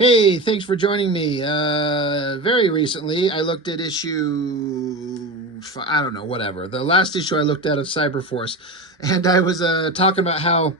Hey, thanks for joining me. Very recently, I looked at issue, I don't know, whatever. The last issue I looked at of Cyberforce, and I was talking about how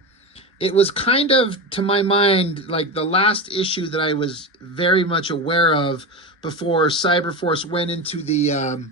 it was kind of, to my mind, like the last issue that I was very much aware of before Cyberforce went into the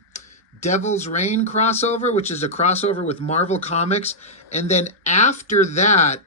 Devil's Reign crossover, which is a crossover with Marvel Comics. And then after that,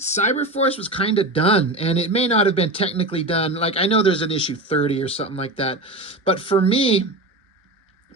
Cyberforce was kind of done, and it may not have been technically done. Like, I know there's an issue 30 or something like that, but for me,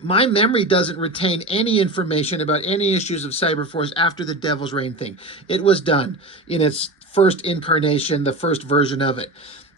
my memory doesn't retain any information about any issues of Cyberforce after the Devil's Reign thing. It was done in its first incarnation, the first version of it.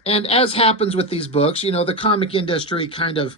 And as happens with these books, the comic industry kind of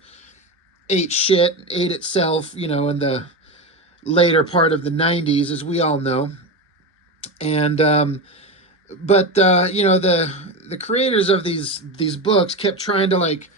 ate shit, ate itself, in the later part of the 90s, as we all know. And but the creators of these books kept trying to, like,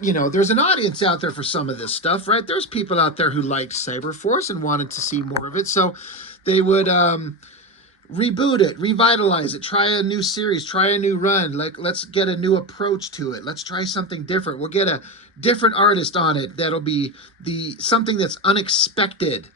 there's an audience out there for some of this stuff, right? There's people out there who liked Cyberforce and wanted to see more of it, so they would reboot it, revitalize it, try a new series, try a new run. Like, let's get a new approach to it, let's try something different, we'll get a different artist on it that'll be the something that's unexpected,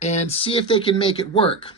and see if they can make it work.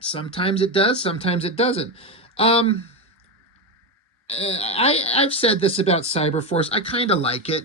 Sometimes it does, sometimes it doesn't. Um, I've said this about Cyberforce. I kind of like it.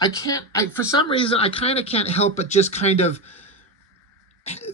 I can't. I For some reason I kind of can't help but just kind of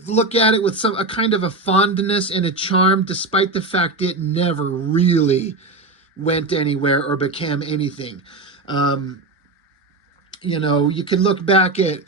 look at it with some a kind of a fondness and a charm, despite the fact it never really went anywhere or became anything. Um, you can look back at,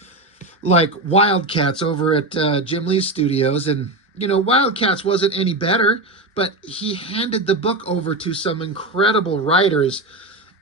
like, Wildcats over at Jim Lee's studios, and Wildcats wasn't any better, but he handed the book over to some incredible writers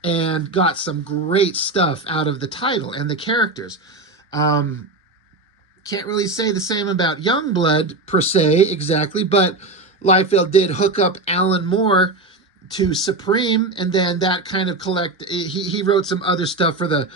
and got some great stuff out of the title and the characters. Um, can't really say the same about Youngblood per se exactly, but Liefeld did hook up Alan Moore to Supreme, and then that kind of he wrote some other stuff for the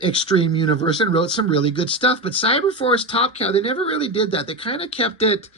Extreme Universe and wrote some really good stuff. But Cyberforce, Top Cow, they never really did that. They kind of kept it,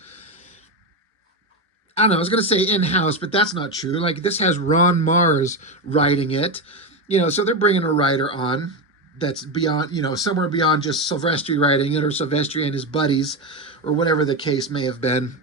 I don't know, I was going to say in-house, but that's not true. Like, this has Ron Mars writing it, so they're bringing a writer on that's beyond, somewhere beyond just Silvestri writing it, or Silvestri and his buddies, or whatever the case may have been.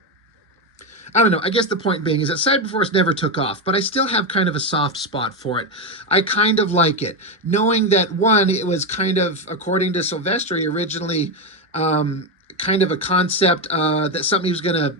I don't know. I guess the point being is that Cyberforce never took off, but I still have kind of a soft spot for it. I kind of like it, knowing that, one, it was kind of, according to Silvestri, originally kind of a concept that something he was going to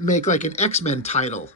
make like an X-Men title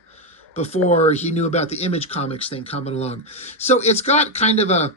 before he knew about the Image Comics thing coming along. So it's got kind of a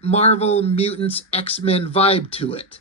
Marvel Mutants X-Men vibe to it.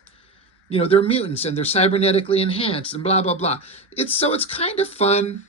They're mutants and they're cybernetically enhanced and blah blah blah. It's kind of fun,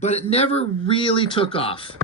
but it never really took off.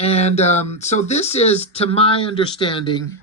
And so this is, to my understanding,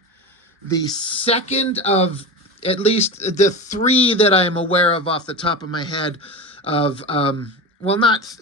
the second of at least the three that I'm aware of off the top of my head of well, not,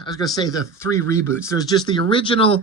I was going to say the three reboots. There's just the original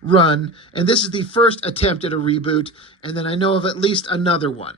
run, and this is the first attempt at a reboot, and then I know of at least another one.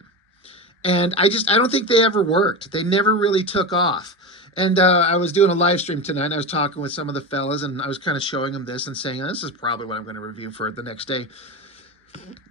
And I don't think they ever worked. They never really took off. And I was doing a live stream tonight, and I was talking with some of the fellas, and I was kind of showing them this and saying, oh, this is probably what I'm going to review for the next day.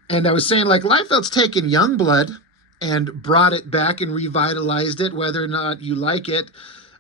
And I was saying, like, Liefeld's taken Youngblood and brought it back and revitalized it, whether or not you like it,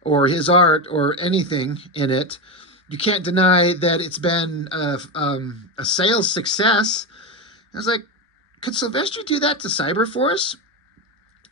or his art, or anything in it. You can't deny that it's been a sales success. I was like, could Silvestri do that to Cyberforce?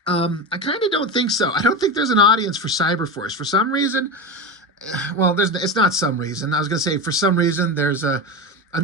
I kind of don't think so. I don't think there's an audience for Cyberforce. For some reason, well, it's not some reason. I was going to say, for some reason, there's an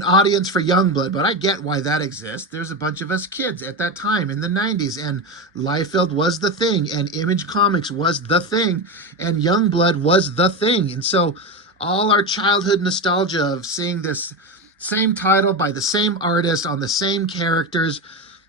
audience for Youngblood, but I get why that exists. There's a bunch of us kids at that time in the 90s, and Liefeld was the thing, and Image Comics was the thing, and Youngblood was the thing. And so all our childhood nostalgia of seeing this same title by the same artist on the same characters,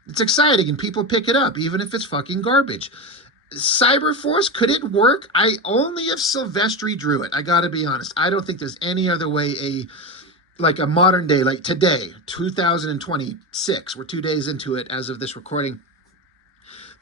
it's exciting, and people pick it up, even if it's fucking garbage. Cyberforce, could it work? Only if Silvestri drew it. I gotta be honest. I don't think there's any other way a modern day, like today, 2026, we're 2 days into it as of this recording.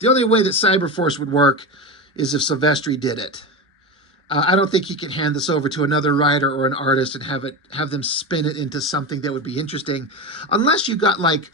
The only way that Cyberforce would work is if Silvestri did it. I don't think he can hand this over to another writer or an artist and have them spin it into something that would be interesting, unless you got like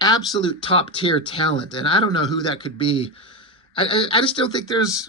absolute top tier talent, and I don't know who that could be. I just don't think there's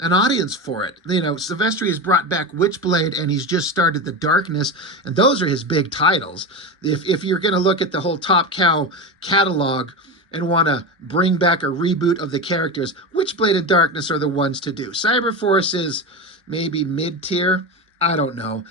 an audience for it. You know, Silvestri has brought back Witchblade and he's just started The Darkness, and those are his big titles. If you're going to look at the whole Top Cow catalog and want to bring back a reboot of the characters, Witchblade and Darkness are the ones to do. Cyberforce is maybe mid-tier. I don't know.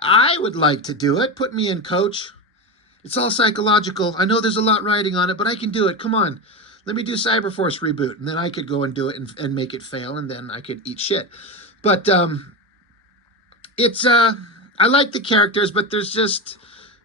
I would like to do it. Put me in, coach. It's all psychological. I know there's a lot riding on it, but I can do it. Come on. Let me do Cyberforce reboot, and then I could go and do it and make it fail, and then I could eat shit. But it's I like the characters, but there's just,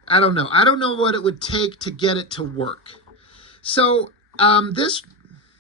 I don't know. I don't know what it would take to get it to work. So this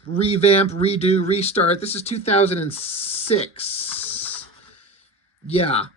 revamp, redo, restart, this is 2006. Yeah.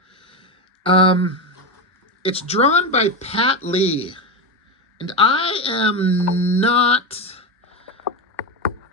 It's drawn by Pat Lee, and I am not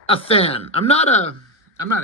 a fan. I'm not a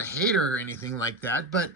hater or anything like that, but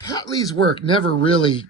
Pat Lee's work never really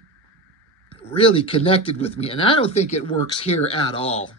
connected with me, and I don't think it works here at all.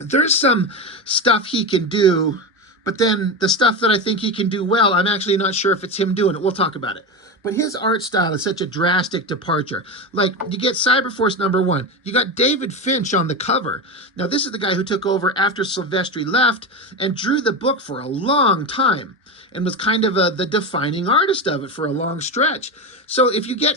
There's some stuff he can do, but then the stuff that I think he can do well, I'm actually not sure if it's him doing it. We'll talk about it. But his art style is such a drastic departure. Like, you get Cyberforce #1. You got David Finch on the cover. Now, this is the guy who took over after Silvestri left and drew the book for a long time and was kind of the defining artist of it for a long stretch. So if you get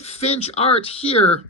Finch art here,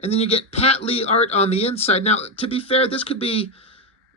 and then you get Pat Lee art on the inside. Now, to be fair, this could be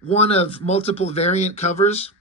one of multiple variant covers.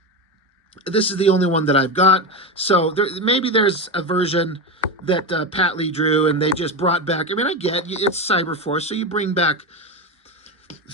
This is the only one that I've got. So maybe there's a version that Pat Lee drew and they just brought back. I mean, I get it's Cyberforce, so you bring back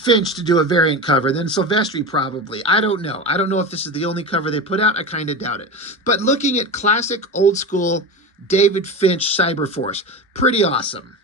Finch to do a variant cover. Then Silvestri probably. I don't know. I don't know if this is the only cover they put out. I kind of doubt it. But looking at classic, old school David Finch Cyberforce, pretty awesome.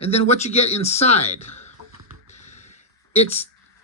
And then what you get inside,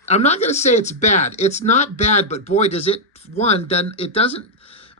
I'm not going to say it's bad. It's not bad, but boy, does it, one, it doesn't,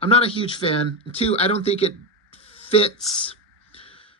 I'm not a huge fan. Two, I don't think it fits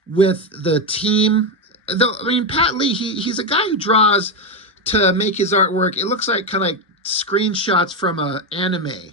with the team. Though, I mean, Pat Lee, he's a guy who draws to make his artwork. It looks like kind of like screenshots from an anime.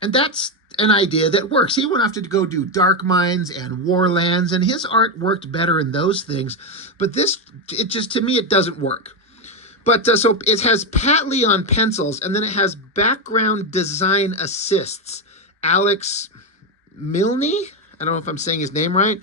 And that's an idea that works. He went off to go do Dark Minds and Warlands, and his art worked better in those things. But this, it just, to me, it doesn't work. But so it has Pat Lee on pencils, and then it has background design assists. Alex Milne? I don't know if I'm saying his name right.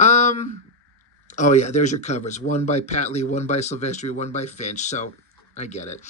Oh yeah, there's your covers. One by Pat Lee, one by Silvestri, one by Finch. So I get it.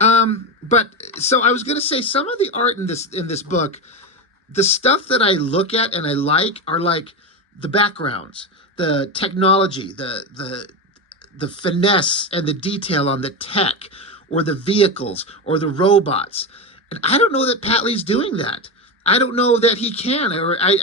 But so I was gonna say some of the art in this book, the stuff that I look at and I like are like the backgrounds, the technology, the finesse and the detail on the tech or the vehicles or the robots. And I don't know that Pat Lee's doing that. I don't know that he can. Or I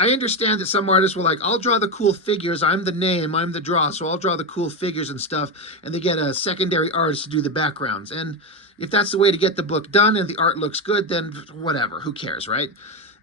understand that some artists will like, I'll draw the cool figures. I'm the name, I'm the draw. So I'll draw the cool figures and stuff. And they get a secondary artist to do the backgrounds. And if that's the way to get the book done and the art looks good, then whatever, who cares, right?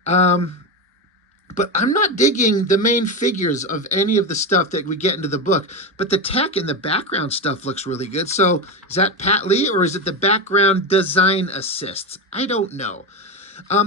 But I'm not digging the main figures of any of the stuff that we get into the book. But the tech and the background stuff looks really good. So is that Pat Lee or is it the background design assists? I don't know.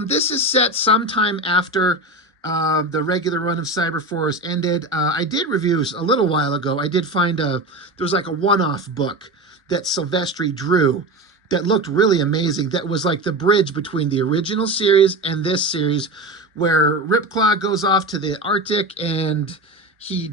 This is set sometime after the regular run of Cyberforce ended. I did reviews a little while ago. I did find there was like a one-off book that Silvestri drew that looked really amazing. That was like the bridge between the original series and this series, where Ripclaw goes off to the Arctic and he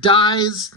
dies.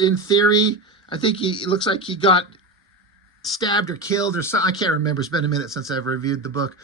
In theory, I think it looks like he got stabbed or killed or something. I can't remember. It's been a minute since I've reviewed the book.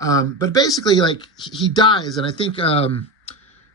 But basically, like, he dies, and I think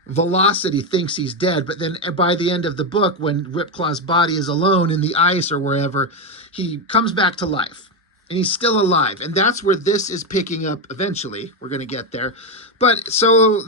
Velocity thinks he's dead. But then by the end of the book, when Ripclaw's body is alone in the ice or wherever, he comes back to life. And he's still alive. And that's where this is picking up eventually. We're going to get there. But so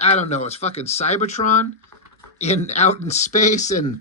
I don't know, it's fucking Cybertron out in space and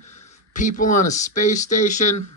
people on a space station.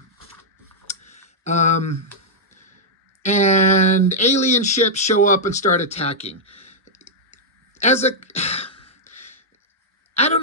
And alien ships show up and start attacking.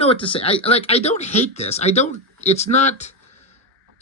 know what to say. I don't hate this. I don't. It's not.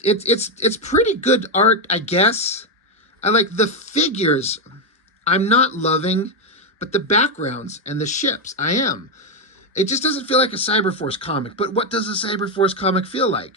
It's pretty good art, I guess. I like the figures. I'm not loving, but the backgrounds and the ships, I am. It just doesn't feel like a Cyberforce comic. But what does a Cyberforce comic feel like?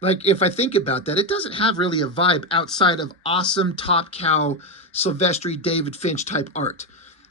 Like, if I think about that, it doesn't have really a vibe outside of awesome Top Cow, Silvestri, David Finch type art.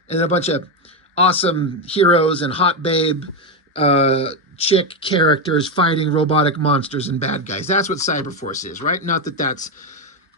And a bunch of awesome heroes and hot babe chick characters fighting robotic monsters and bad guys. That's what Cyberforce is, right? Not that that's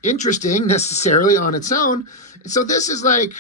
interesting necessarily on its own. So this is like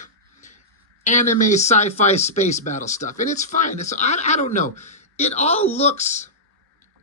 anime sci-fi space battle stuff, and it's fine. I don't know. It all looks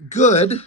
good.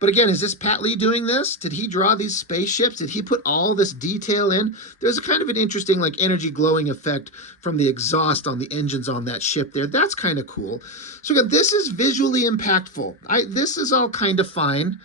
But again, is this Pat Lee doing this? Did he draw these spaceships? Did he put all this detail in? There's a kind of an interesting like energy glowing effect from the exhaust on the engines on that ship there. That's kind of cool. So again, this is visually impactful. This is all kind of fine.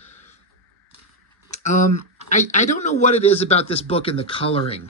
I don't know what it is about this book and the coloring.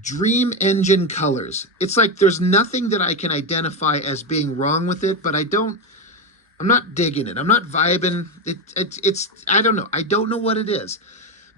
Dream Engine colors. It's like there's nothing that I can identify as being wrong with it, but I'm not digging it. I'm not vibing. It's I don't know. I don't know what it is.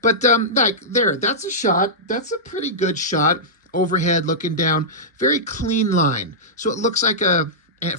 But like there, that's a shot. That's a pretty good shot. Overhead looking down. Very clean line. So it looks like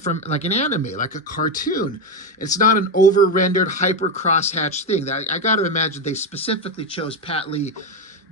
from like an anime, like a cartoon. It's not an over-rendered, hyper crosshatch thing. I got to imagine they specifically chose Pat Lee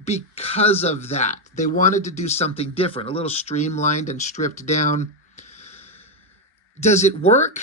because of that. They wanted to do something different, a little streamlined and stripped down. Does it work?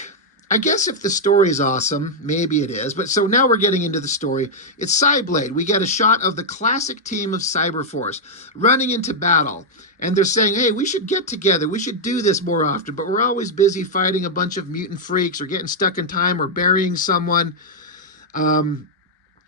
I guess if the story is awesome, maybe it is. But so now we're getting into the story. It's Cyblade. We get a shot of the classic team of Cyberforce running into battle. And they're saying, hey, we should get together. We should do this more often. But we're always busy fighting a bunch of mutant freaks or getting stuck in time or burying someone.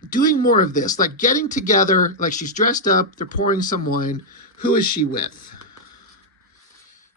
Doing more of this, like getting together, like she's dressed up, they're pouring some wine. Who is she with?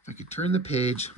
If I could turn the page.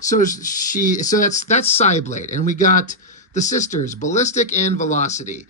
So that's Cyblade, and we got the sisters, Ballistic and Velocity.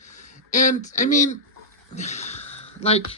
And I mean, like,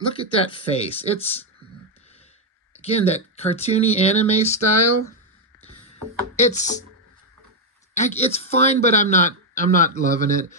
look at that face. It's again that cartoony anime style. It's fine, but I'm not loving it.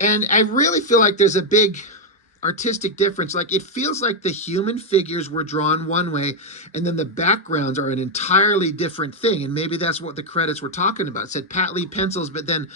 And I really feel like there's a big artistic difference. Like it feels like the human figures were drawn one way and then the backgrounds are an entirely different thing. And maybe that's what the credits were talking about. It said Pat Lee pencils, but then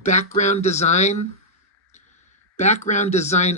background design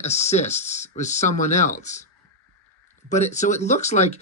assists was someone else. But so it looks like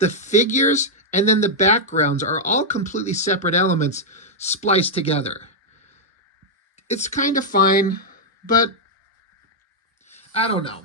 the figures and then the backgrounds are all completely separate elements spliced together. It's kind of fine, but I don't know.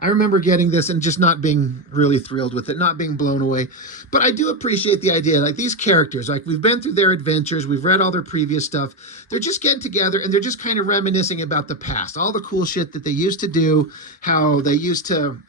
I remember getting this and just not being really thrilled with it, not being blown away. But I do appreciate the idea. Like these characters, like we've been through their adventures, we've read all their previous stuff. They're just getting together and they're just kind of reminiscing about the past, all the cool shit that they used to do, how they used to.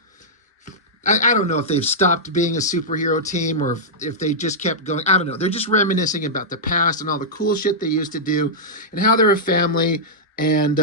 I don't know if they've stopped being a superhero team or if they just kept going. I don't know. They're just reminiscing about the past and all the cool shit they used to do and how they're a family. And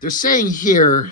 they're saying here,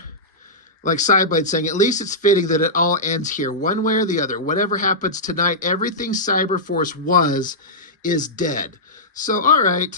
like Cyblade saying, at least it's fitting that it all ends here, one way or the other. Whatever happens tonight, everything Cyberforce was is dead. So, all right.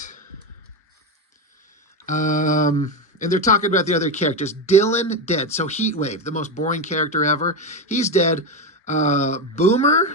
And they're talking about the other characters. Dylan, dead. So Heatwave, the most boring character ever. He's dead. Boomer,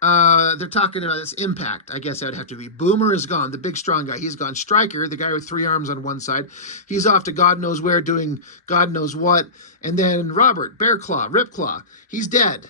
they're talking about this Impact. I guess that would have to be. Boomer is gone. The big strong guy. He's gone. Stryker, the guy with 3 arms on one side. He's off to God knows where doing God knows what. And then Robert, Bearclaw, Ripclaw. He's dead.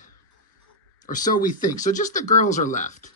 Or so we think. So just the girls are left.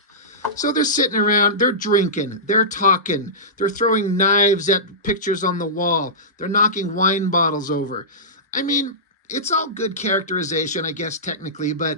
So they're sitting around, they're drinking, they're talking, they're throwing knives at pictures on the wall, they're knocking wine bottles over. I mean, it's all good characterization, I guess, technically, but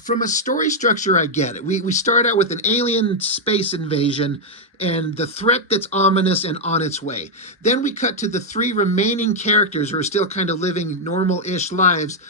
from a story structure, I get it. We start out with an alien space invasion and the threat that's ominous and on its way. Then we cut to the 3 remaining characters who are still kind of living normal-ish lives,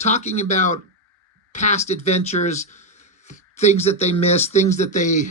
talking about past adventures, things that they miss, things that they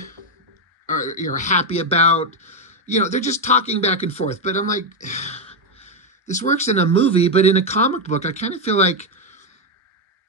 are happy about. You know, they're just talking back and forth. But I'm like, this works in a movie, but in a comic book, I kind of feel like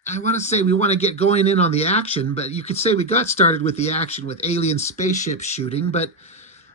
I want to say we want to get going in on the action, but you could say we got started with the action with alien spaceship shooting, but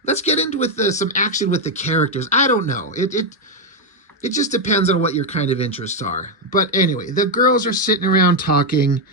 let's get into with some action with the characters. I don't know. It just depends on what your kind of interests are. But anyway, the girls are sitting around talking,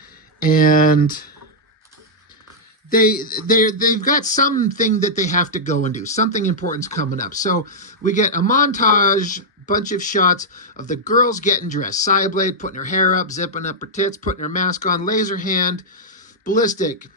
and they've got something that they have to go and do. Something important's coming up. So we get a montage, bunch of shots of the girls getting dressed. Cyblade putting her hair up, zipping up her tits, putting her mask on, laser hand, ballistic,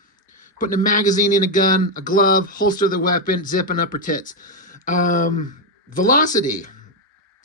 putting a magazine in a gun, a glove, holster the weapon, zipping up her tits. Velocity,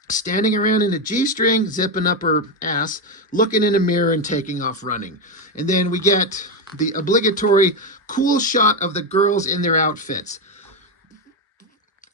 standing around in a G-string, zipping up her ass, looking in a mirror and taking off running. And then we get the obligatory cool shot of the girls in their outfits.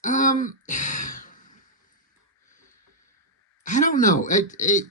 I don't know. It's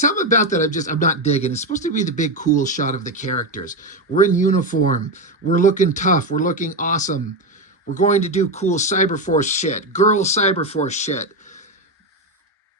something about that I'm not digging. It's supposed to be the big cool shot of the characters. We're in uniform. We're looking tough. We're looking awesome. We're going to do cool Cyberforce shit. Girl Cyberforce shit.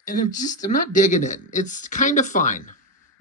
And I'm not digging it. It's kind of fine.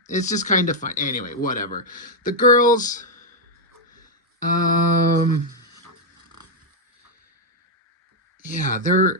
It's just kind of fine. Anyway, whatever. The girls, yeah, they're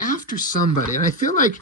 after somebody. And I feel like,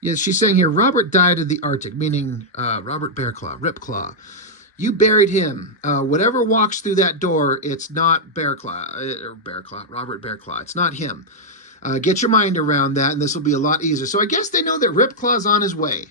yeah, she's saying here, Robert died in the Arctic, meaning Robert Bearclaw, Ripclaw. You buried him. Whatever walks through that door, it's not Robert Bearclaw. It's not him. Get your mind around that, and this will be a lot easier. So I guess they know that Ripclaw's on his way.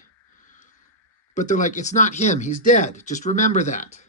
But they're like, it's not him. He's dead. Just remember that.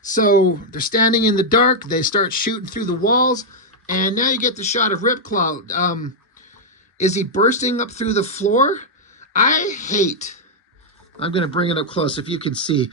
So they're standing in the dark. They start shooting through the walls. And now you get the shot of Ripclaw. Is he bursting up through the floor? I'm going to bring it up close if you can see.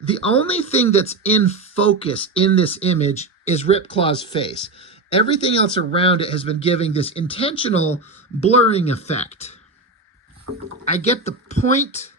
The only thing that's in focus in this image is Ripclaw's face. Everything else around it has been giving this intentional blurring effect. I get the point.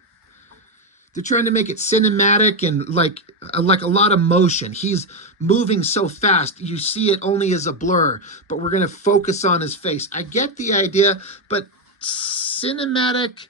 They're trying to make it cinematic and like a lot of motion. He's moving so fast, you see it only as a blur, but we're going to focus on his face. I get the idea, but cinematic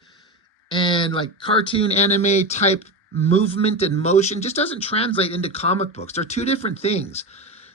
and like cartoon anime type movement and motion just doesn't translate into comic books. They're two different things.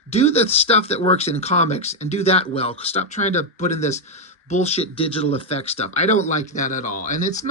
Do the stuff that works in comics and do that well. Stop trying to put in this bullshit digital effect stuff. I don't like that at all. And it's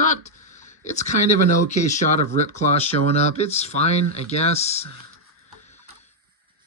kind of an okay shot of Ripclaw showing up. It's fine, I guess.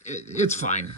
It's fine.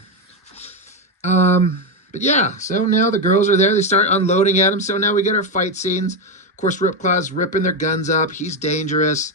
But yeah, so now the girls are there. They start unloading at him. So now we get our fight scenes. Of course, Ripclaw's ripping their guns up. He's dangerous.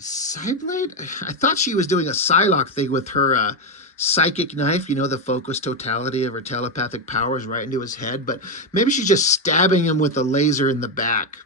Cyblade? I thought she was doing a Psylocke thing with her psychic knife, the focus totality of her telepathic powers right into his head, but maybe she's just stabbing him with a laser in the back.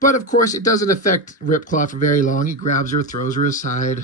But of course, it doesn't affect Ripclaw for very long. He grabs her, throws her aside.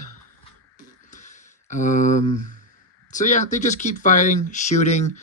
So yeah, they just keep fighting, shooting,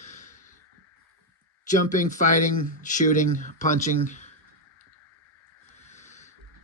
jumping, fighting, shooting, punching.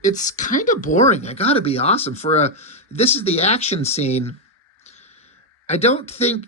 It's kind of boring. I gotta be awesome. This is the action scene. I don't think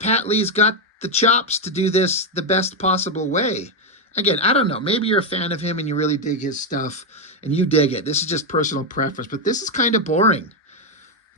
Pat Lee's got the chops to do this the best possible way. Again, I don't know. Maybe you're a fan of him and you really dig his stuff and you dig it. This is just personal preference, but this is kind of boring.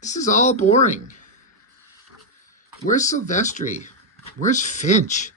This is all boring. Where's Silvestri? Where's Finch?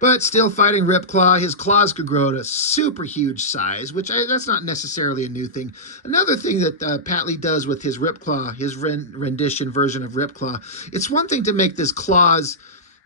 But still fighting Ripclaw. His claws could grow to super huge size, which that's not necessarily a new thing. Another thing that Pat Lee does with his Ripclaw, his rendition version of Ripclaw, it's one thing to make his claws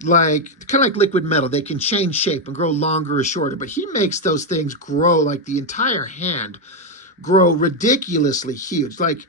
kind of like liquid metal. They can change shape and grow longer or shorter, but he makes those things grow like the entire hand, grow ridiculously huge, like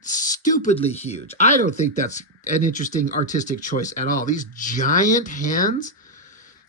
stupidly huge. I don't think that's an interesting artistic choice at all. These giant hands.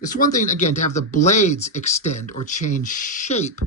It's one thing, again, to have the blades extend or change shape,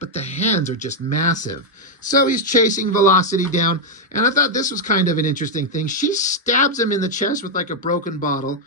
but the hands are just massive. So he's chasing Velocity down, and I thought this was kind of an interesting thing. She stabs him in the chest with like a broken bottle,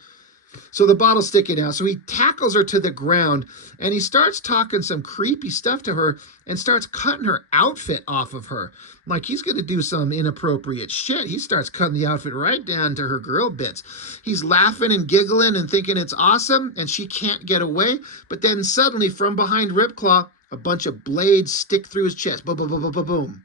So the bottle's sticking out. So he tackles her to the ground and he starts talking some creepy stuff to her and starts cutting her outfit off of her. Like he's going to do some inappropriate shit. He starts cutting the outfit right down to her girl bits. He's laughing and giggling and thinking it's awesome and she can't get away. But then suddenly from behind Ripclaw, a bunch of blades stick through his chest. Boom, boom, boom, boom, boom, boom.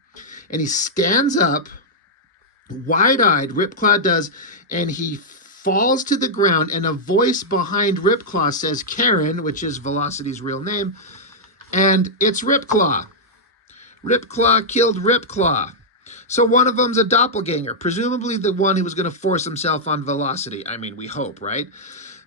And he stands up, wide-eyed, Ripclaw does, and he falls to the ground, and a voice behind Ripclaw says Karen, which is Velocity's real name, and it's Ripclaw. Ripclaw killed Ripclaw. So one of them's a doppelganger, presumably the one who was going to force himself on Velocity. I mean, we hope, right?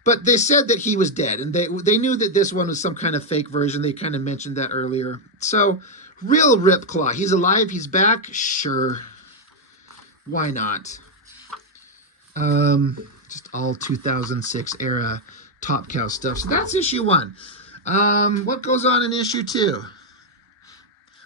But they said that he was dead, and they knew that this one was some kind of fake version. They kind of mentioned that earlier. So, real Ripclaw. He's alive, he's back? Sure. Why not? Just all 2006 era Top Cow stuff. So that's issue 1. What goes on in issue 2?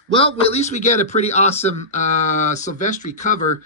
Well, at least we get a pretty awesome Silvestri cover.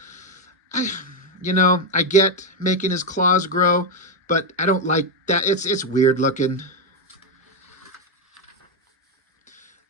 I get making his claws grow, but I don't like that. It's weird looking.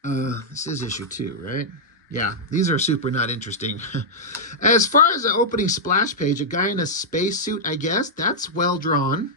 This is issue 2, right? Yeah, these are super not interesting. As far as the opening splash page, a guy in a spacesuit, I guess, that's well drawn.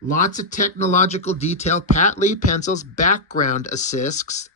Lots of technological detail. Pat Lee pencils, background assists.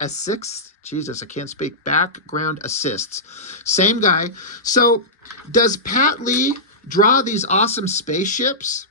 Jesus, I can't speak. Background assists. Same guy. So, does Pat Lee draw these awesome spaceships?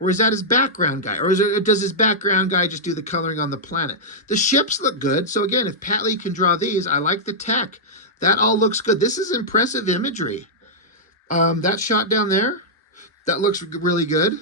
Or is that his background guy? Or does his background guy just do the coloring on the planet? The ships look good. So again, if Pat Lee can draw these, I like the tech. That all looks good. This is impressive imagery. That shot down there, that looks really good.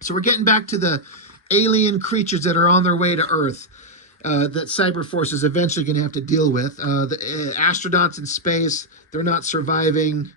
So we're getting back to the alien creatures that are on their way to Earth that Cyberforce is eventually going to have to deal with. The astronauts in space, they're not surviving.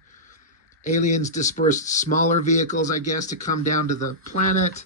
Aliens dispersed smaller vehicles, I guess, to come down to the planet.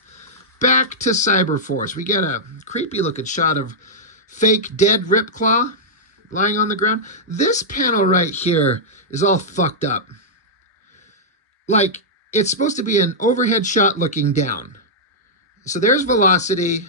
Back to Cyberforce. We get a creepy looking shot of fake dead Ripclaw lying on the ground. This panel right here is all fucked up. Like, it's supposed to be an overhead shot looking down. So there's Velocity.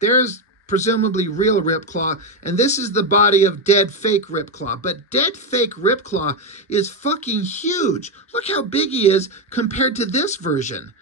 There's presumably real Ripclaw, and this is the body of dead fake Ripclaw. But dead fake Ripclaw is fucking huge. Look how big he is compared to this version.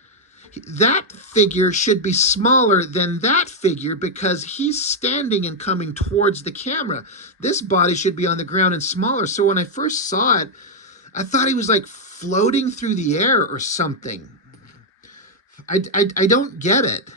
That figure should be smaller than that figure because he's standing and coming towards the camera. This body should be on the ground and smaller. So when I first saw it, I thought he was like floating through the air or something. I don't get it.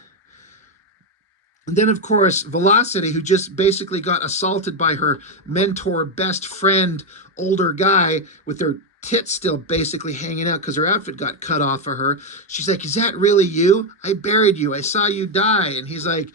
And then, of course, Velocity, who just basically got assaulted by her mentor, best friend, older guy with their tits still basically hanging out because her outfit got cut off of her. She's like, is that really you? I buried you. I saw you die. And he's like,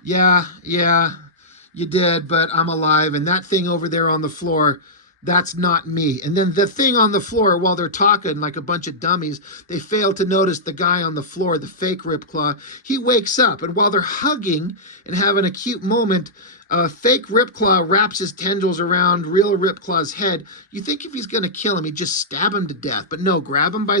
yeah, you did, but I'm alive. And that thing over there on the floor, that's not me. And then the thing on the floor, while they're talking like a bunch of dummies, they fail to notice the guy on the floor, the fake Ripclaw. He wakes up, and while they're hugging and having a cute moment, fake Ripclaw wraps his tendrils around real Ripclaw's head. You think if he's going to kill him, he'd just stab him to death. But no, grab him by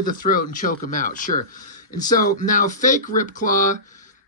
the throat and choke him out, sure. And so now fake Ripclaw,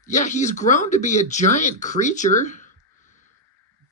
yeah, he's grown to be a giant creature.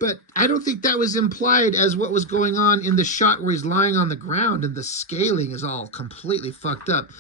But I don't think that was implied as what was going on in the shot where he's lying on the ground and the scaling is all completely fucked up.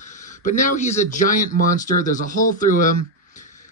But now he's a giant monster. There's a hole through him.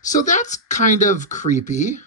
So that's kind of creepy.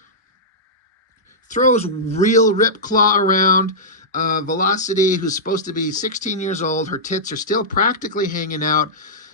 Throws real Ripclaw around. Velocity, who's supposed to be 16 years old. Her tits are still practically hanging out.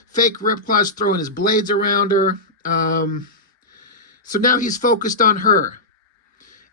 Fake Ripclaw's throwing his blades around her. So now he's focused on her.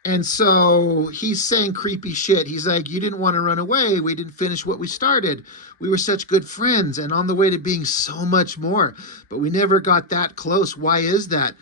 And so he's saying creepy shit. He's like, you didn't want to run away. We didn't finish what we started. We were such good friends and on the way to being so much more. But we never got that close. Why is that?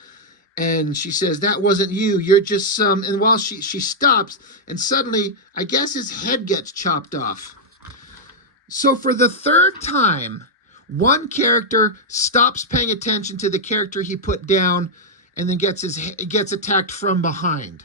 And she says, that wasn't you. You're just some... And while she stops, and suddenly, I guess his head gets chopped off. So for the third time, one character stops paying attention to the character he put down and then gets attacked from behind.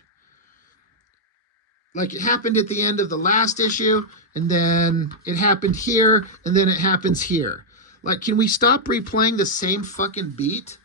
Like it happened at the end of the last issue, and then it happened here, and then it happens here. Like, can we stop replaying the same fucking beat?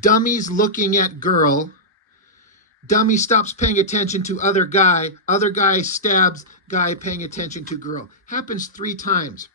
Dummy's looking at girl. Dummy stops paying attention to other guy stabs guy paying attention to girl. Happens 3 times.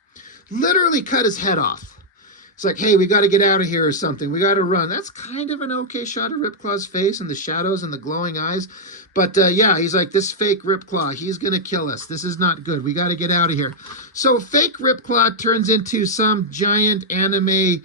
Literally cut his head off. It's like, hey, we got to get out of here or something. We got to run. That's kind of an okay shot of Ripclaw's face and the shadows and the glowing eyes. But yeah, he's like, this fake Ripclaw, he's going to kill us. This is not good. We got to get out of here. So fake Ripclaw turns into some giant anime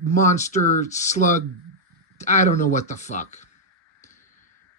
monster slug. I don't know what the fuck.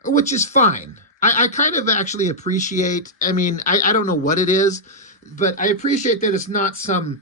Which is fine. I kind of actually appreciate, I mean, I don't know what it is, but I appreciate that it's not some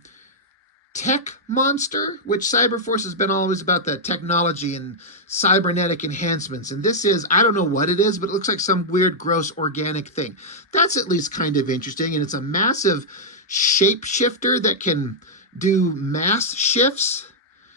tech monster, which Cyberforce has been always about the technology and cybernetic enhancements. And this is, I don't know what it is, but it looks like some weird, gross, organic thing. That's at least kind of interesting. And it's a massive shapeshifter that can do mass shifts,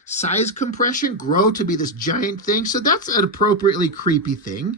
size compression, grow to be this giant thing. So that's an appropriately creepy thing.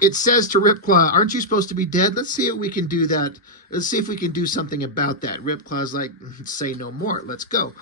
It says to Ripclaw, aren't you supposed to be dead? Let's see if we can do that. Let's see if we can do something about that. Ripclaw's like, say no more. Let's go.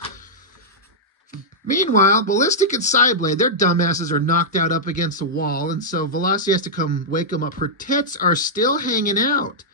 Meanwhile, Ballistic and Cyblade, their dumbasses are knocked out up against the wall, and so Velocity has to come wake them up. Her tits are still hanging out.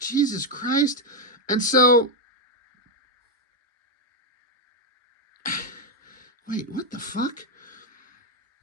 Jesus Christ. And so... Wait, what the fuck?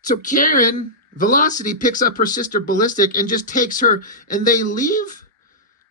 So Karen... Velocity picks up her sister Ballistic and just takes her, and they leave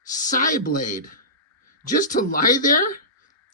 Cyblade just to lie there?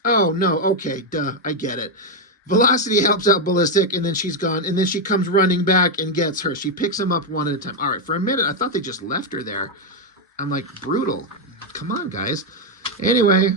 Oh, no, okay, duh, I get it. Velocity helps out Ballistic, and then she's gone, and then she comes running back and gets her. She picks them up one at a time. All right, for a minute, I thought they just left her there. I'm like, brutal. Come on, guys. Anyway,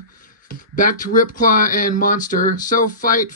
back to Ripclaw and Monster. So fight,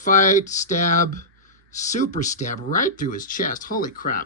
stab, super stab right through his chest. Holy crap.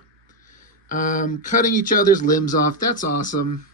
Cutting each other's limbs off. That's awesome.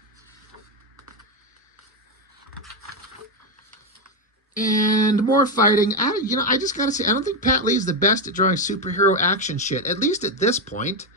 And more fighting. I just gotta say, I don't think Pat Lee's the best at drawing superhero action shit, at least at this point.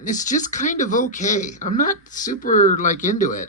It's just kind of okay. I'm not super, into it.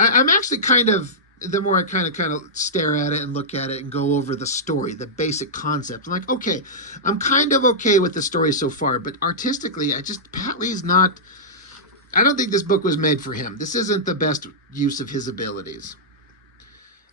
I'm actually kind of... The more I kind of stare at it and look at it and go over the story, the basic concept, I'm like, okay, I'm kind of okay with the story so far, but artistically, Pat Lee's not, I don't think this book was made for him. This isn't the best use of his abilities.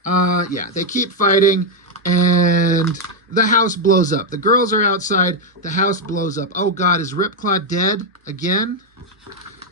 Yeah, they keep fighting, and the house blows up. The girls are outside, the house blows up. Oh God, is Ripclaw dead again?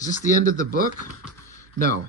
Is this the end of the book? No.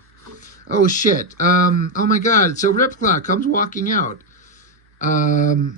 Oh, shit. Oh, my God. So Ripclaw comes walking out.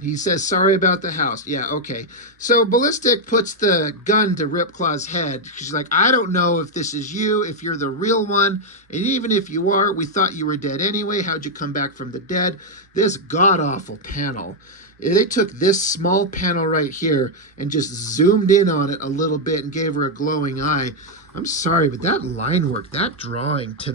He says, sorry about the house. Yeah, okay. So Ballistic puts the gun to Ripclaw's head. She's like, I don't know if this is you, if you're the real one. And even if you are, we thought you were dead anyway. How'd you come back from the dead? This god-awful panel. They took this small panel right here and just zoomed in on it a little bit and gave her a glowing eye. I'm sorry, but that line work, that drawing, to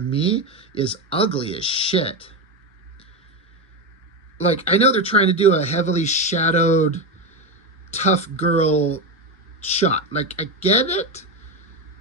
me, is ugly as shit. I know they're trying to do a heavily shadowed, tough girl shot. I get it.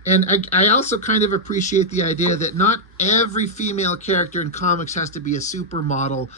And I also kind of appreciate the idea that not every female character in comics has to be a supermodel,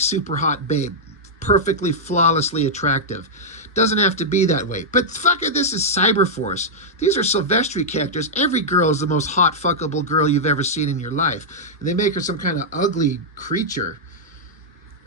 super hot babe. Perfectly, flawlessly attractive. Doesn't have to be that way. But fuck it, this is Cyberforce. These are Sylvester characters. Every girl is the most hot, fuckable girl you've ever seen in your life. And they make her some kind of ugly creature.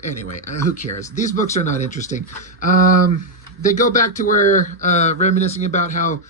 Anyway, who cares? These books are not interesting. They go back to where, reminiscing about how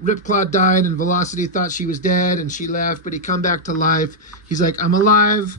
Ripclaw died and Velocity thought she was dead and she left, but he come back to life. He's like, I'm alive.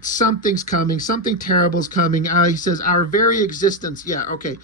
Something's coming. Something terrible's coming. He says, our very existence. Yeah, okay.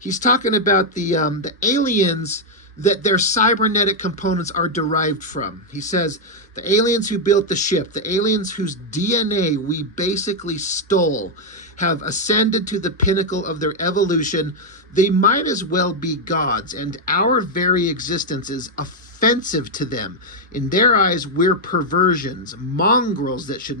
He's talking about the aliens that their cybernetic components are derived from. He says, the aliens who built the ship, the aliens whose DNA we basically stole, have ascended to the pinnacle of their evolution. They might as well be gods, and our very existence is offensive to them. In their eyes, we're perversions, mongrels that should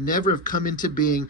never have come into being,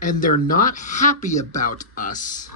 and they're not happy about us.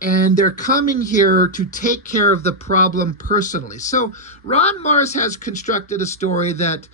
And they're coming here to take care of the problem personally. So Ron Mars has constructed a story that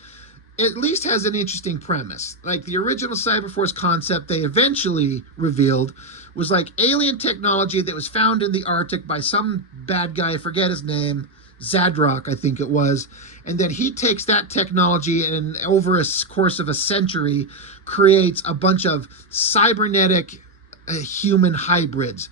at least has an interesting premise. Like the original Cyberforce concept they eventually revealed was like alien technology that was found in the Arctic by some bad guy, I forget his name, Zadrock, I think it was. And then he takes that technology and over a course of a century creates a bunch of cybernetic human hybrids.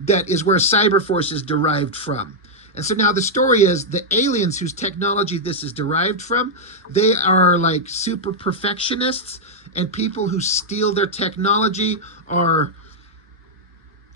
That is where Cyberforce is derived from. And so now the story is the aliens whose technology this is derived from, they are like super perfectionists, and people who steal their technology are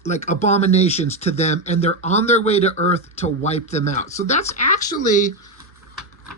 like abominations to them, and they're on their way to Earth to wipe them out. So that's actually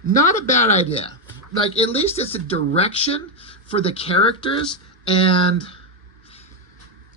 not a bad idea. Like, at least it's a direction for the characters, and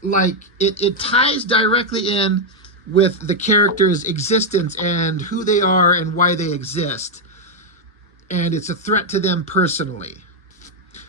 like it ties directly in with the characters' existence and who they are and why they exist. And it's a threat to them personally.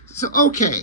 So, okay,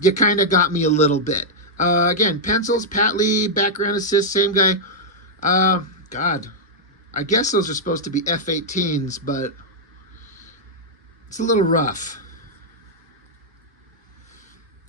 you kind of got me a little bit. Again, pencils, Pat Lee, background assist, same guy. God, I guess those are supposed to be F-18s, but it's a little rough.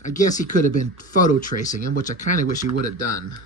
I guess he could have been photo tracing him, which I kind of wish he would have done.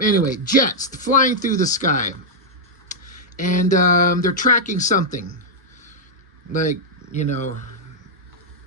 Anyway, jets flying through the sky. And they're tracking something. Like, you know,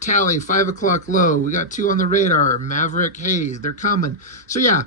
tally, 5 o'clock low. We got 2 on the radar. Maverick, hey, they're coming. So yeah,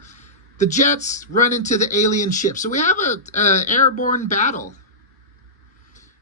the jets run into the alien ship. So we have a airborne battle.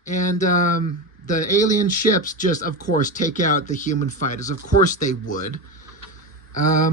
And the alien ships just, of course, take out the human fighters. Of course they would.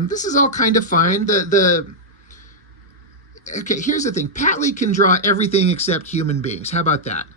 This is all kind of fine. Okay, here's the thing. Pat Lee can draw everything except human beings. How about that?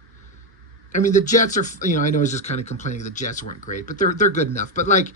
I mean, the jets are, you know, I know I was just kind of complaining the jets weren't great, but they're good enough. But like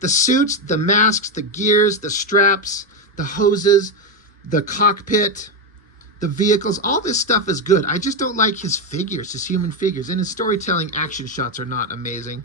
the suits, the masks, the gears, the straps, the hoses, the cockpit, the vehicles, all this stuff is good. I just don't like his figures, his human figures. And his storytelling action shots are not amazing.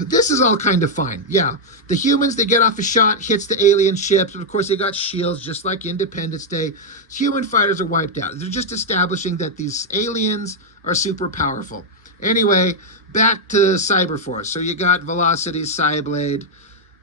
This is all kind of fine. Yeah, the humans, they get off a shot, hits the alien ships. But of course, they got shields, just like Independence Day. Human fighters are wiped out. They're just establishing that these aliens are super powerful. Anyway, back to Cyberforce. So you got Velocity, Cyblade,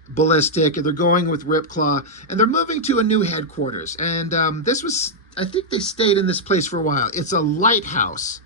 Ballistic, and they're going with Ripclaw. And they're moving to a new headquarters. And this was, I think they stayed in this place for a while. It's a lighthouse.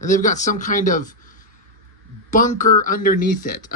And they've got some kind of bunker underneath it.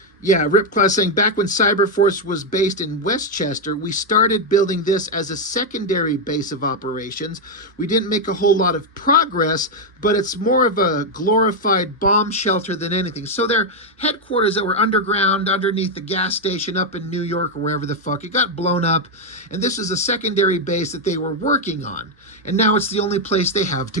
Yeah, Ripclaw saying, back when Cyberforce was based in Westchester, we started building this as a secondary base of operations. We didn't make a whole lot of progress, but it's more of a glorified bomb shelter than anything. So their headquarters that were underground, underneath the gas station up in New York or wherever the fuck, it got blown up. And this is a secondary base that they were working on. And now it's the only place they have to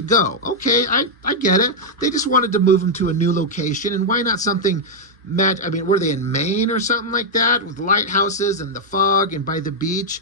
go. Okay, I get it. They just wanted to move them to a new location. And why not something... I mean, were they in Maine or something like that with lighthouses and the fog and by the beach?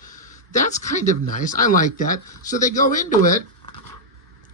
That's kind of nice. I like that. So they go into it.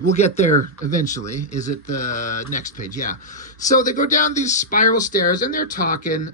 We'll get there eventually. Is it the next page? Yeah. So they go down these spiral stairs and they're talking.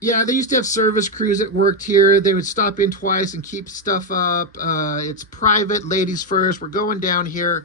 Yeah, they used to have service crews that worked here. They would stop in twice and keep stuff up. It's private, ladies first. We're going down here.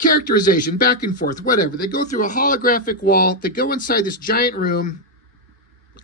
Characterization, back and forth, whatever. They go through a holographic wall. They go inside this giant room.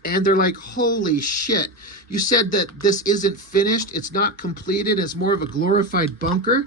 And they're like, holy shit. You said that this isn't finished. It's not completed. It's more of a glorified bunker.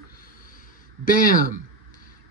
Bam.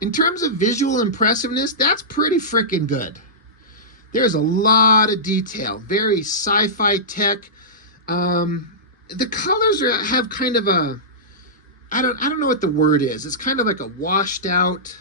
In terms of visual impressiveness, that's pretty freaking good. There's a lot of detail. Very sci-fi tech. The colors have kind of a... I don't know what the word is. It's kind of like a washed out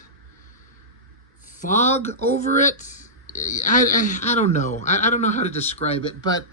fog over it. I don't know. I don't know how to describe it, but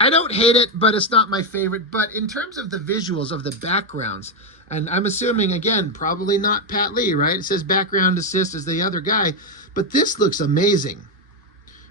I don't hate it, but it's not my favorite. But in terms of the visuals of the backgrounds, and I'm assuming, again, probably not Pat Lee, right? It says background assist as the other guy, but this looks amazing.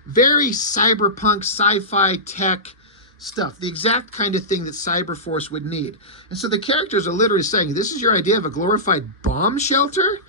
Very cyberpunk, sci-fi tech stuff, the exact kind of thing that Cyberforce would need. And so the characters are literally saying, this is your idea of a glorified bomb shelter?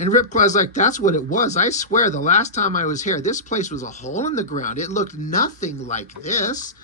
And Ripclaw's like, that's what it was. I swear, the last time I was here, this place was a hole in the ground. It looked nothing like this.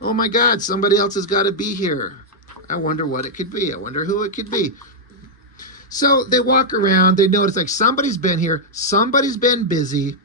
Oh my God, somebody else has got to be here. I wonder what it could be. I wonder who it could be. So they walk around, they notice like somebody's been here, somebody's been busy,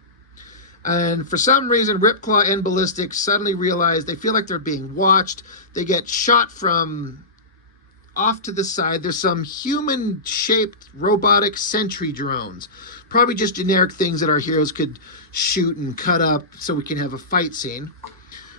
and for some reason Ripclaw and Ballistic suddenly realize they feel like they're being watched. They get shot from off to the side. There's some human-shaped robotic sentry drones, probably just generic things that our heroes could shoot and cut up so we can have a fight scene,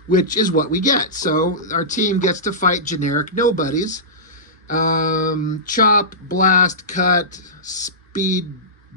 which is what we get. So our team gets to fight generic nobodies. Chop, blast, cut, speed,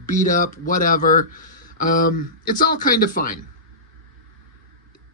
beat up, whatever. It's all kind of fine.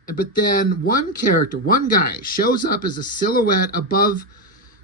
But then one character, one guy, shows up as a silhouette above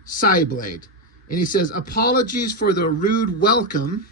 Cyblade. And he says, "Apologies for the rude welcome."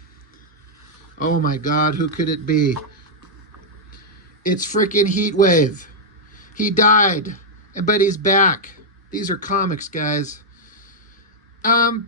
Oh my God, who could it be? It's frickin' Heatwave. He died, but he's back. These are comics, guys. I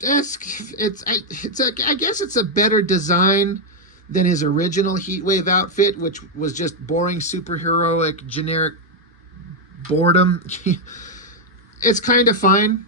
guess it's a better design than his original Heatwave outfit, which was just boring, superheroic, generic boredom. It's kind of fine.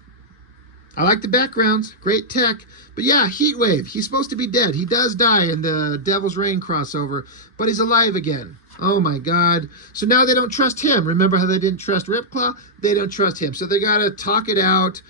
I like the backgrounds, great tech. But yeah, Heatwave, he's supposed to be dead. He does die in the Devil's Reign crossover, but he's alive again. Oh my God. So now they don't trust him. Remember how they didn't trust Ripclaw? They don't trust him. So they got to talk it out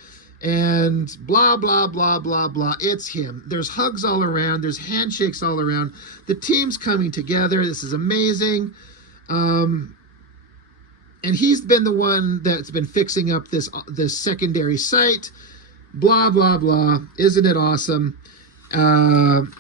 and blah, blah, blah, blah, blah. It's him. There's hugs all around. There's handshakes all around. The team's coming together. This is amazing. And he's been the one that's been fixing up this secondary site. Blah, blah, blah. Isn't it awesome?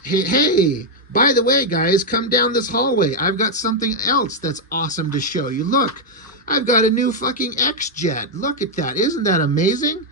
Hey, by the way, guys, come down this hallway. I've got something else that's awesome to show you. Look, I've got a new fucking X-Jet. Look at that. Isn't that amazing?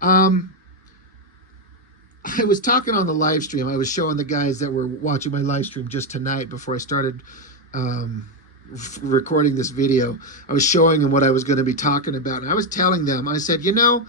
I was talking on the live stream. I was showing the guys that were watching my live stream just tonight before I started recording this video. I was showing them what I was going to be talking about. And I was telling them, I said, you know,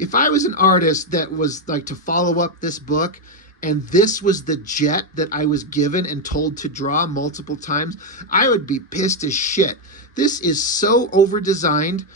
if I was an artist that was like to follow up this book, and this was the jet that I was given and told to draw multiple times, I would be pissed as shit. This is so over-designed.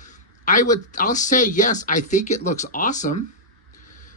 I'll say, yes, I think it looks awesome,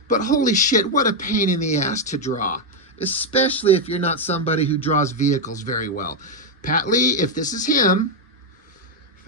but holy shit, what a pain in the ass to draw, especially if you're not somebody who draws vehicles very well. Pat Lee, if this is him,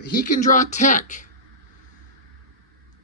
he can draw tech.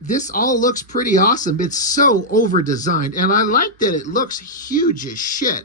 This all looks pretty awesome. It's so over-designed, and I like that it looks huge as shit.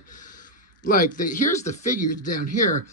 Like, here's the figures down here.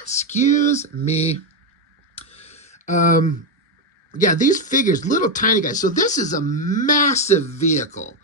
Excuse me. Yeah, these figures, little tiny guys. So this is a massive vehicle,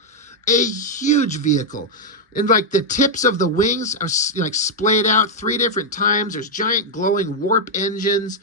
a huge vehicle. And like the tips of the wings are like splayed out 3 different times. There's giant glowing warp engines,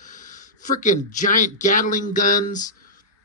freaking giant Gatling guns.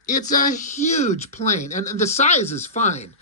It's a huge plane, and the size is fine.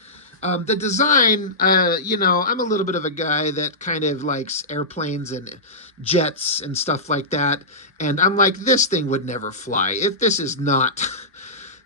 The design, you know, I'm a little bit of a guy that kind of likes airplanes and jets and stuff like that. And I'm like, this thing would never fly. This is not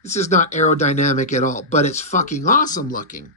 aerodynamic at all, but it's fucking awesome looking.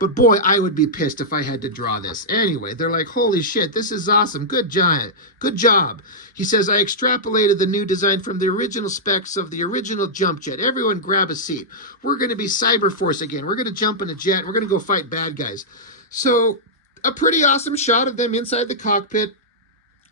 But boy, I would be pissed if I had to draw this. Anyway, they're like, holy shit, this is awesome. Good job. Good job. He says, I extrapolated the new design from the original specs of the original jump jet. Everyone grab a seat. We're going to be Cyberforce again. We're going to jump in a jet. We're going to go fight bad guys. So a pretty awesome shot of them inside the cockpit.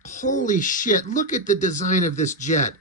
Holy shit, look at the design of this jet.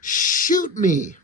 Shoot me.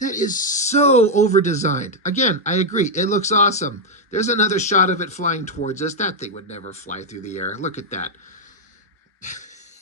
That is so over-designed. Again, I agree. It looks awesome. There's another shot of it flying towards us. That thing would never fly through the air. Look at that.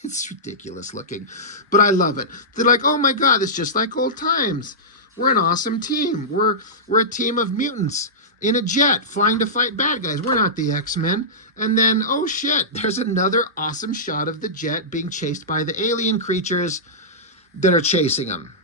It's ridiculous looking, but I love it. They're like, oh my God, it's just like old times. We're an awesome team. We're a team of mutants in a jet flying to fight bad guys. We're not the X-Men. And then, oh shit, there's another awesome shot of the jet being chased by the alien creatures that are chasing them.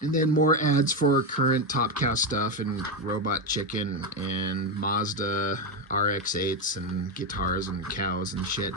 And then more ads for current Top Cow stuff and Robot Chicken and Mazda RX-8s and guitars and cows and shit.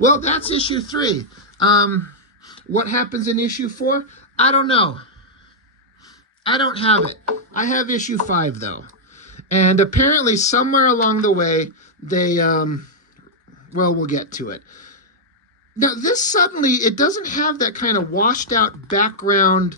Well, that's issue 3. What happens in issue 4? I don't know. I don't have it. I have issue 5, though. And apparently somewhere along the way, they, well, we'll get to it. Now, this suddenly, it doesn't have that kind of washed out background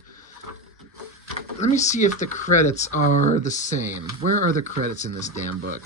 Let me see if the credits are the same. Where are the credits in this damn book?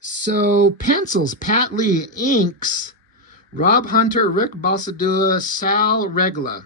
So, pencils, Pat Lee. Inks, Rob Hunter, Rick Balsadua, Sal Regla.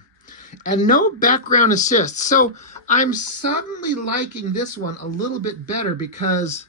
And no background assist. So, I'm suddenly liking this one a little bit better because...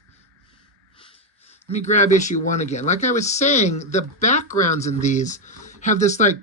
Let me grab issue 1 again. Like I was saying, the backgrounds in these have this like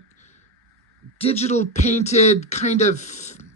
digital painted kind of...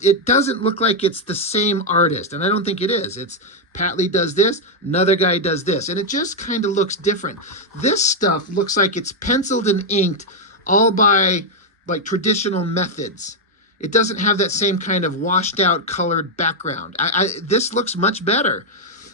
It doesn't look like it's the same artist, and I don't think it is. It's Pat Lee does this, another guy does this, and it just kind of looks different. This stuff looks like it's penciled and inked all by like traditional methods. It doesn't have that same kind of washed out colored background. This looks much better.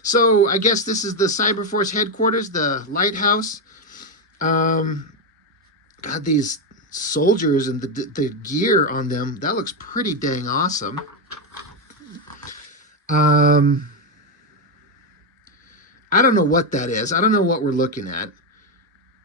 So I guess this is the Cyberforce headquarters, the lighthouse. God, these soldiers and the gear on them, that looks pretty dang awesome. I don't know what that is. I don't know what we're looking at.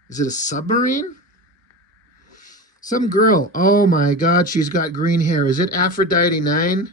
Is it a submarine? Some girl. Oh my God, she's got green hair. Is it Aphrodite 9?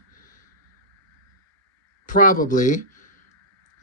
Probably.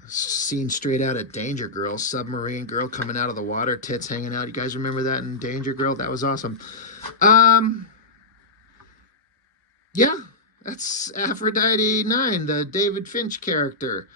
Scene straight out of Danger Girl. Submarine girl coming out of the water, tits hanging out. You guys remember that in Danger Girl? That was awesome. Yeah, that's Aphrodite 9, the David Finch character.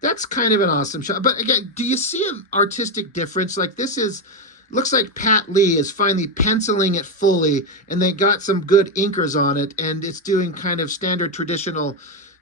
That's kind of an awesome shot. But again, do you see an artistic difference? Like this is, looks like Pat Lee is finally penciling it fully, and they got some good inkers on it, and it's doing kind of standard traditional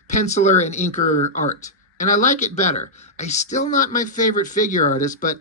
penciler and inker art. And I like it better. I'm still not my favorite figure artist, but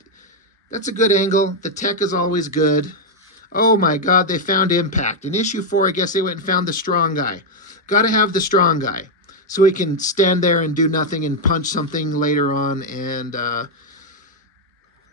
that's a good angle. The tech is always good. Oh my God, they found Impact. In issue 4, I guess they went and found the strong guy. Got to have the strong guy so he can stand there and do nothing and punch something later on. And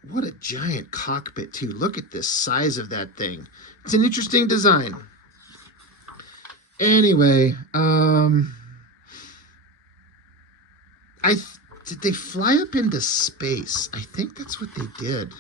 what a giant cockpit, too. Look at the size of that thing. It's an interesting design. Anyway, did they fly up into space? I think that's what they did.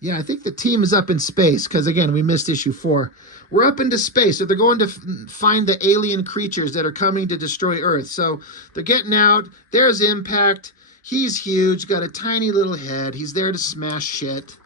Yeah, I think the team is up in space because, again, we missed issue 4. We're up into space, so they're going to find the alien creatures that are coming to destroy Earth. So they're getting out. There's Impact. He's huge, got a tiny little head. He's there to smash shit.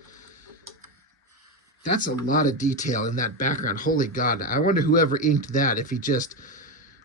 That's a lot of detail in that background. Holy God. I wonder whoever inked that, if he just...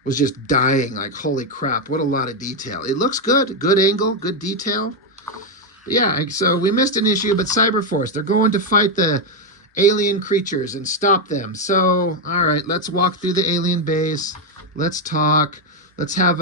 was just dying. Like, holy crap, what a lot of detail. It looks good. Good angle, good detail. But yeah, so we missed an issue, but Cyberforce, they're going to fight the alien creatures and stop them. So, all right, let's walk through the alien base. Let's talk. Let's have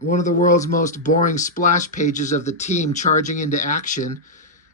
one of the world's most boring splash pages of the team charging into action.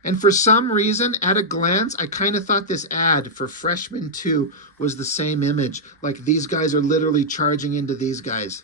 And for some reason, at a glance, I kind of thought this ad for Freshman 2 was the same image. Like, these guys are literally charging into these guys.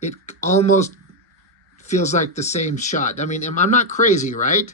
It almost feels like the same shot. I mean, I'm not crazy, right?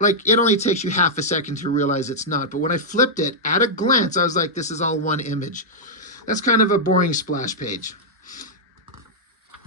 Like, it only takes you half a second to realize it's not. But when I flipped it, at a glance, I was like, this is all one image. That's kind of a boring splash page.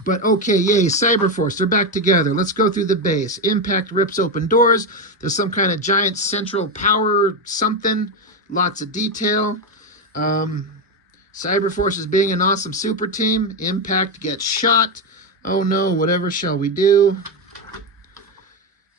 But okay, yay, Cyberforce, they're back together. Let's go through the base. Impact rips open doors. There's some kind of giant central power something. Lots of detail. Cyberforce is being an awesome super team. Impact gets shot. Oh no, whatever shall we do?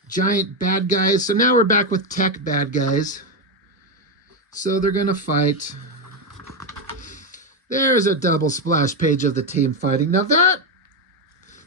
Giant bad guys. So now we're back with tech bad guys. So they're going to fight. There's a double splash page of the team fighting. Now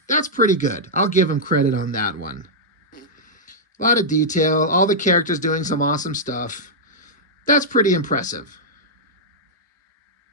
that's pretty good. I'll give them credit on that one. A lot of detail. All the characters doing some awesome stuff. That's pretty impressive.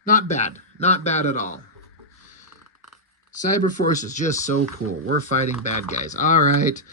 Not bad. Not bad at all. Cyberforce is just so cool. We're fighting bad guys. All right.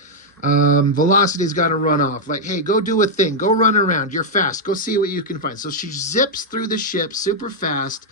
Velocity's got to run off. Like, hey, go do a thing. Go run around. You're fast. Go see what you can find. So she zips through the ship super fast.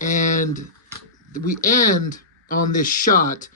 And we end on this shot,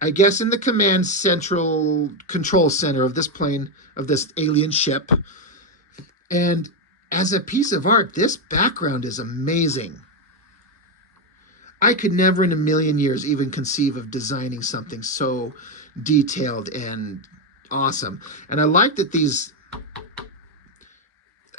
I guess, in the command central control center of this plane, of this alien ship. And as a piece of art, this background is amazing. I could never in a million years even conceive of designing something so detailed and awesome. And I like that these,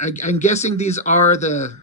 I'm guessing these are the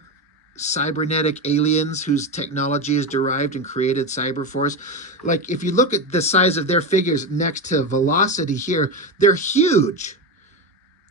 cybernetic aliens whose technology is derived and created Cyberforce. Like, if you look at the size of their figures next to Velocity here, they're huge.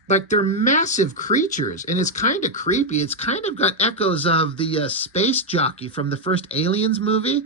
Like, they're massive creatures, and it's kind of creepy. It's kind of got echoes of the space jockey from the first Aliens movie,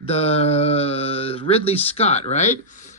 the Ridley Scott, right?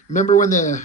Remember when the,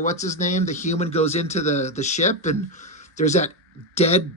what's his name? The human goes into the ship, and there's that dead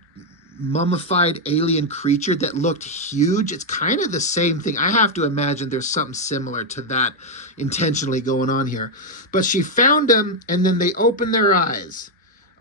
mummified alien creature that looked huge. It's kind of the same thing. I have to imagine there's something similar to that intentionally going on here. But she found them, and then they opened their eyes.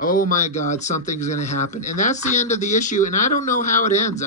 Oh my God, something's going to happen. And that's the end of the issue, and I don't know how it ends.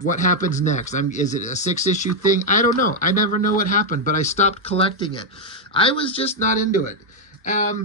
What happens next? Is it a 6-issue thing? I don't know. I never know what happened, but I stopped collecting it. I was just not into it.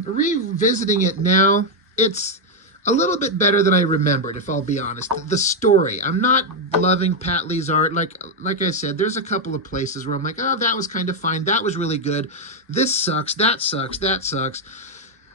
Revisiting it now, it's a little bit better than I remembered, if I'll be honest. The story, I'm not loving Pat Lee's art. Like I said, there's a couple of places where I'm like, oh, that was kind of fine. That was really good. This sucks. That sucks. That sucks.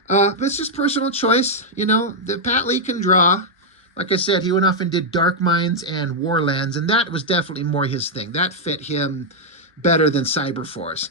But it's just personal choice. The Pat Lee can draw. Like I said, he went off and did Dark Minds and Warlands, and that was definitely more his thing. That fit him better than Cyberforce.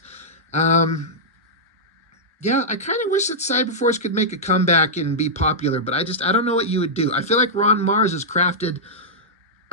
Yeah, I kind of wish that Cyberforce could make a comeback and be popular, but I don't know what you would do. I feel like Ron Mars has crafted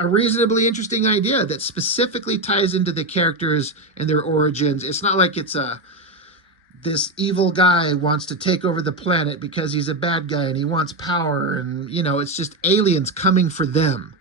a reasonably interesting idea that specifically ties into the characters and their origins. It's not like it's this evil guy wants to take over the planet because he's a bad guy and he wants power, and it's just aliens coming for them.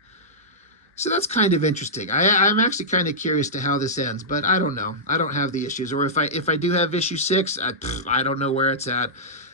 So that's kind of interesting. I'm actually kind of curious to how this ends, but I don't know. I don't have the issues, or if I do have issue 6, I don't know where it's at,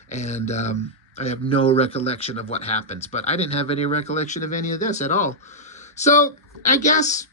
and I have no recollection of what happens. But I didn't have any recollection of any of this at all. So I guess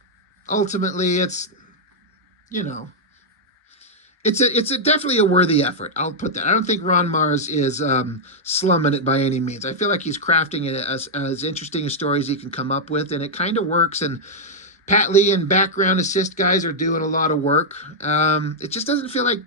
ultimately it's it's definitely a worthy effort. I'll put that. I don't think Ron Mars is slumming it by any means. I feel like he's crafting it as interesting a story as he can come up with, and it kind of works. And Pat Lee and background assist guys are doing a lot of work. It just doesn't feel like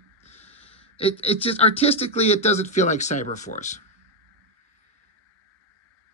it just artistically it doesn't feel like Cyberforce.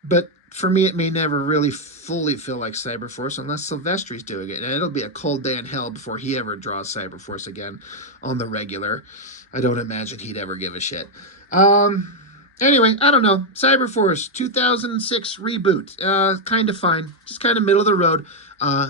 But for me, it may never really fully feel like Cyberforce unless Silvestri's doing it. And it'll be a cold day in hell before he ever draws Cyberforce again on the regular. I don't imagine he'd ever give a shit. Anyway, I don't know. Cyberforce 2006 reboot. Kind of fine. Just kind of middle of the road.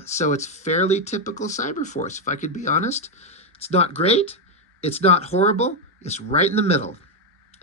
So it's fairly typical Cyberforce, if I could be honest. It's not great. It's not horrible. It's right in the middle.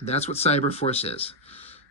And that's what Cyberforce is.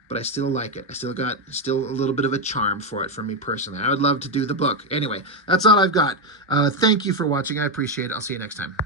But I still like it. I still a little bit of a charm for it for me personally. I would love to do the book. Anyway, that's all I've got. Thank you for watching. I appreciate it. I'll see you next time.